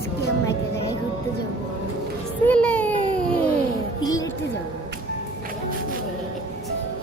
আজকে আমরা একটা জায়গায় ঘুরতে যাব। সিলেটে যাব।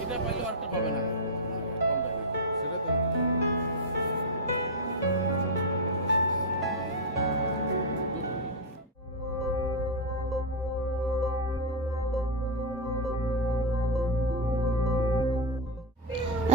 এটা পাইলে আর একটা পাবে না কম দামে সেটা তো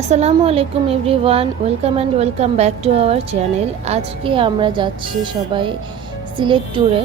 আসসালামু আলাইকুম everyone, welcome back to our channel. আজকে আমরা যাচ্ছি সবাই সিলেট ট্যুরে।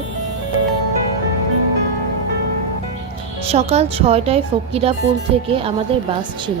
সকাল 6টায় ফকিরা পুল থেকে আমাদের বাস ছিল।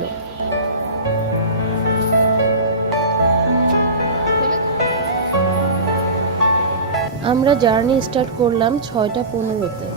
আমরা জার্নি স্টার্ট করলাম 6টা 15-তে।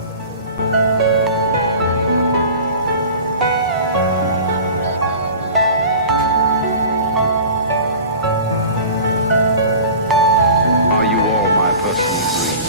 Are you all my personal dreams?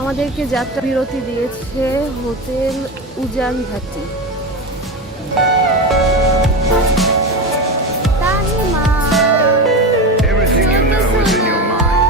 আমাদেরকে যাত্রা বিরতি দিয়েছে হোটেল উজান ঘাটি। Everything you know is in your mind.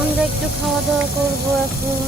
আমরা একটু খাওয়া দাওয়া করবো এখন।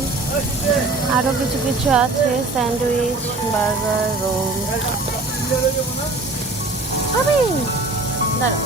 আরো কিছু কিছু আছে, স্যান্ডউইচ, বার্গার, রোল। দাঁড়াও,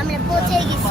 আমরা পৌঁছে গেছি।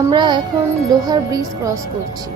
আমরা এখন লোহার ব্রিজ ক্রস করছি।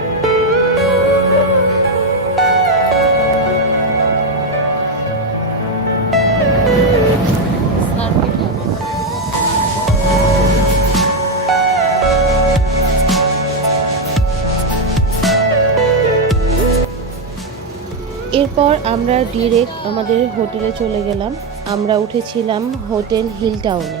এরপর আমরা ডিরেক্ট আমাদের হোটেলে চলে গেলাম। আমরা উঠেছিলাম হোটেল হিল টাউনে।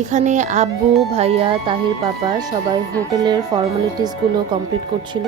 এখানে আব্বু, ভাইয়া, তাহির পাপা সবাই হোটেলের ফর্মালিটিসগুলো কমপ্লিট করছিল।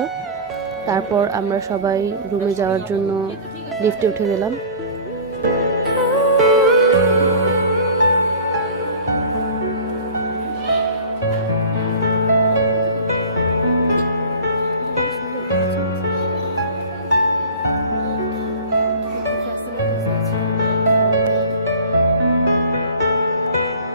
তারপর আমরা সবাই রুমে যাওয়ার জন্য লিফটে উঠে গেলাম।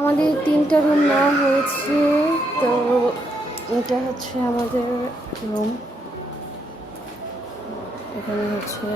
আমাদের 3টা রুম নেওয়া হয়েছে, তো এটা হচ্ছে আমাদের রুম। এখানে হচ্ছে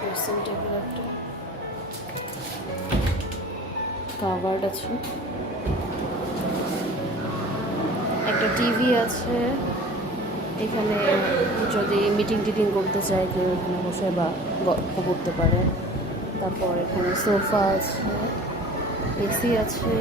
ড্রেসিং টেবিল, একটা কাভার্ড আছে, একটা টিভি আছে। এখানে যদি মিটিং টিটিং করতে চায় কেউ এখানে বসে বা গল্প করতে পারে। তারপর এখানে সোফা আছে, এসি আছে।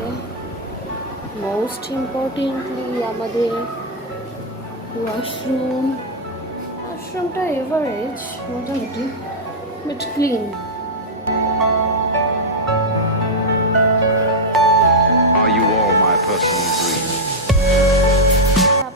মোস্ট ইম্পর্টেন্টলি আমাদের ওয়াশরুমটা এভারেজ, মোটামুটি, but clean. Are you all my personal dreams?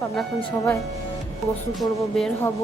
আমরা এখন সবাই গোসল করবো, বের হব।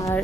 আর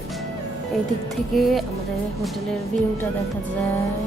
এই দিক থেকে আমাদের হোটেলের ভিউটা দেখা যায়।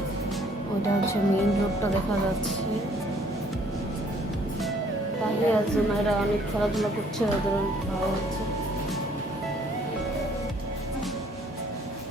ওইটা হচ্ছে মেইন রোডটা দেখা যাচ্ছে। তাহলে এরা অনেক খেলাধুলা করছে, ওদের ভালো হচ্ছে।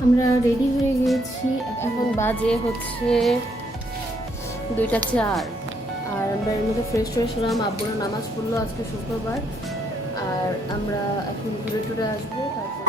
আমরা রেডি হয়ে গিয়েছি, এখন বাজে হচ্ছে 2টা 4। আর আমরা এর মধ্যে ফ্রেশ হলাম, আব্বুরা নামাজ পড়লো, আজকে শুক্রবার। আর আমরা এখন ঘুরে টুরে আসবো। তারপর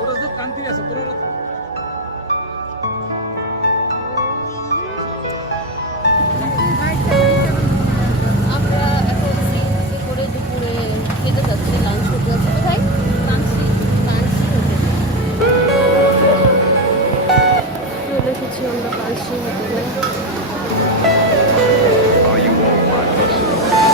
ওরা তো কান্তি আছে তোরা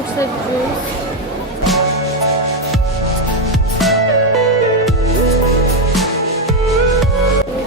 ফ্রুটসের জুস।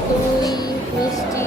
দই, মিষ্টি।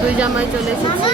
দুই জামাই চলে এসেছে।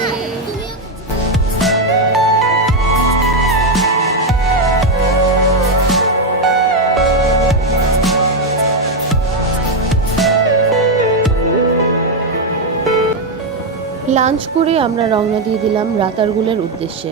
লাঞ্চ করে আমরা রওনা দিয়ে দিলাম রাতারগুলের উদ্দেশ্যে।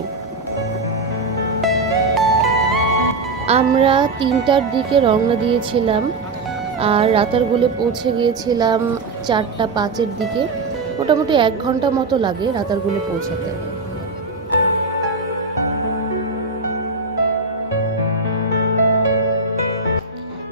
আমরা 3টার দিকে রওনা দিয়েছিলাম আর রাতারগুলে পৌঁছে গিয়েছিলাম 4টা 5-এর দিকে। মোটামুটি 1 ঘন্টা মতো লাগে রাতারগুলে পৌঁছাতে।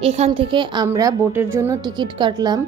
এখান থেকে আমরা বোটের জন্য টিকিট কাটলাম।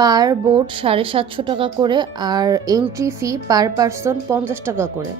পার বোট 750 টাকা করে আর এন্ট্রি ফি পার পারসন 50 টাকা করে।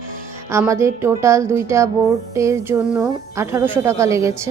আমাদের টোটাল 2টা বোটের জন্য 1800 টাকা লেগেছে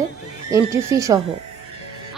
এন্ট্রি ফি সহ।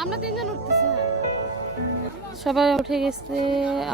আমরা 3জন উঠতেছি, সবাই উঠে গেছে,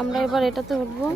আমরা এবার এটাতে উঠবো।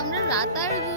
আমরা রাতারগুল।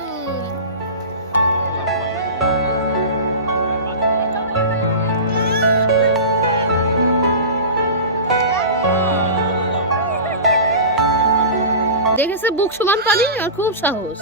দেখেছে বুক সমান পানি আর খুব সাহস।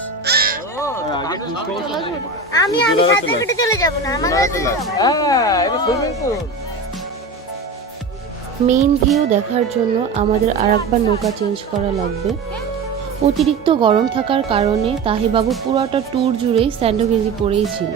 আমি সাথে কেটে চলে যাব না, আমার মেইন ভিউ দেখার জন্য আমাদের আরেকবার নৌকা চেঞ্জ করা লাগবে। অতিরিক্ত গরম থাকার কারণে তাহিবাবু পুরোটা ট্যুর জুড়েই স্যান্ডো গেঞ্জি পরেই ছিল।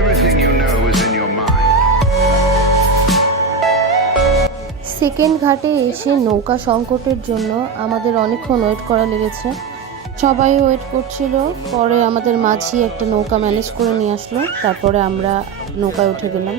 Everything you know is in your mind. Second ঘাটে এসে নৌকা সংকটের জন্য আমাদের অনেকক্ষণ ওয়েট করা লেগেছে। সবাই ওয়েট করছিল, পরে আমাদের মাঝি একটা নৌকা ম্যানেজ করে নিয়ে আসলো, তারপরে আমরা নৌকায় উঠে গেলাম।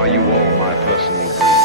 Are you all my personal dreams?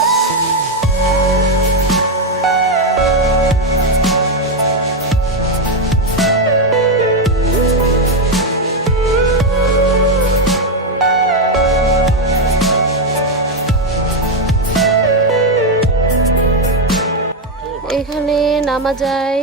এখানে নামা যায়,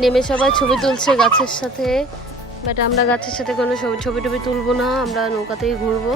নেমে সবাই ছবি তুলছে গাছের সাথে, বাট আমরা গাছের সাথে কোনো ছবি টবি তুলবো না, আমরা নৌকাতেই ঘুরবো।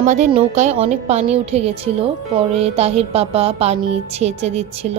আমাদের নৌকায় অনেক পানি উঠে গেছিল, পরে তাহির পাপা পানি ছেঁচে দিচ্ছিল।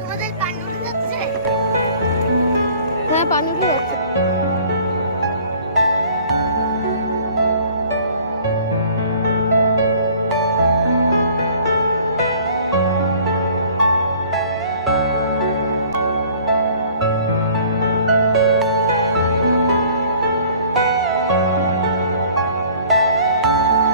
তোমাদের পানি উঠে যাচ্ছে। হ্যাঁ, পানি উঠে যাচ্ছে।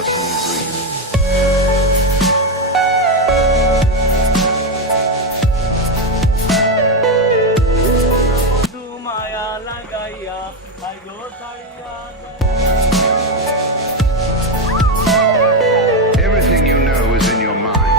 personal dream. Everything you know is in your mind.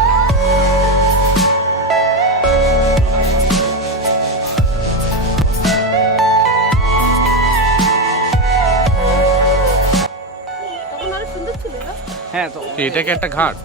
তখন আরো সুন্দর ছিল না? হ্যাঁ তো এটা কি একটা ঘাট?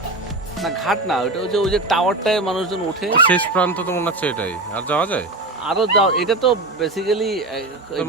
না ঘাট না, ওটা হচ্ছে ওই যে টাওয়ারটায় মানুষজন ওঠে। শেষ প্রান্ত তো মনে হচ্ছে এটাই, আর যাওয়া যায়? আরো যাও, এটা তো বেসিক্যালি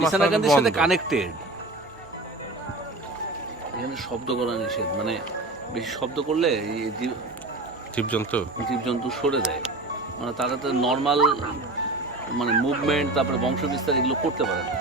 বিছানাকান্দির সাথে বন্ধ। কানেক্টেড। এখানে শব্দ করা নিষেধ, মানে বেশি শব্দ করলে এই জীবজন্তু জীবজন্তু সরে যায়, মানে তারা তো নর্মাল মানে মুভমেন্ট তারপরে বংশ বিস্তার এগুলো করতে পারে না।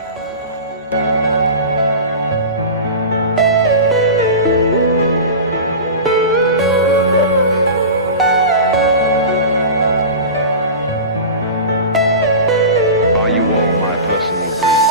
Are you all my personal dream?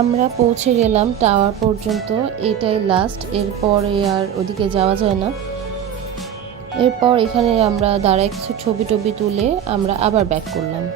আমরা পৌঁছে গেলাম টাওয়ার পর্যন্ত, এটাই লাস্ট, এরপরে আর ওদিকে যাওয়া যায় না। এরপর এখানে আমরা দাঁড়ায় কিছু ছবি টবি তুলে আমরা আবার ব্যাক করলাম।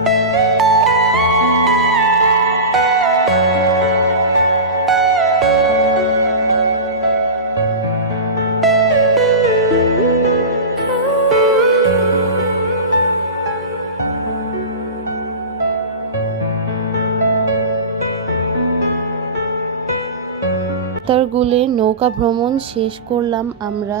উত্তরগুলে নৌকা ভ্রমণ শেষ করলাম আমরা।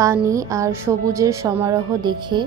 পানি আর সবুজের সমারোহ দেখে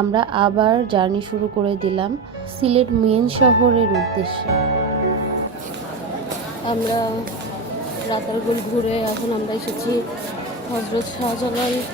আমরা আবার জার্নি শুরু করে দিলাম সিলেট মেন শহরের উদ্দেশ্যে। আমরা রাতারগুল ঘুরে এখন আমরা এসেছি হজরত শাহজালালের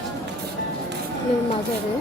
মাজারে।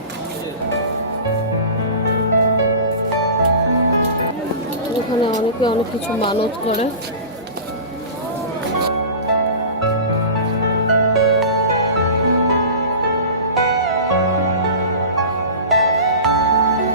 এখানে অনেকে অনেক কিছু মানত করে।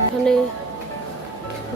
এখানে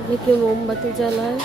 অনেকে মোমবাতি জ্বালায়।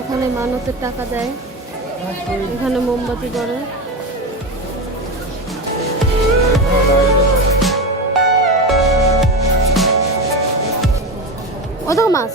ওখানে মানতের টাকা দেয়, এখানে মোমবাতি করে। ও দেখো মাছ।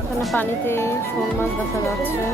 এখানে পানিতে শোল মাছ দেখা যাচ্ছে।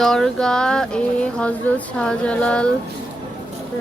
দরগা এ হজরত শাহজালাল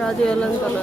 রাদিয়াল্লাহু তাআলা।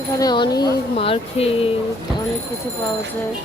এখানে অনেক মার্কেট, অনেক কিছু পাওয়া যায়।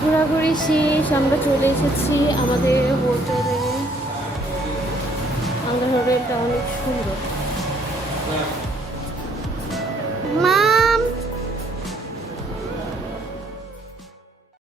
ঘোরাঘুরি শেষ, আমরা চলে এসেছি আমাদের হোটেলে। আমাদের হোটেলটা অনেক সুন্দর। মা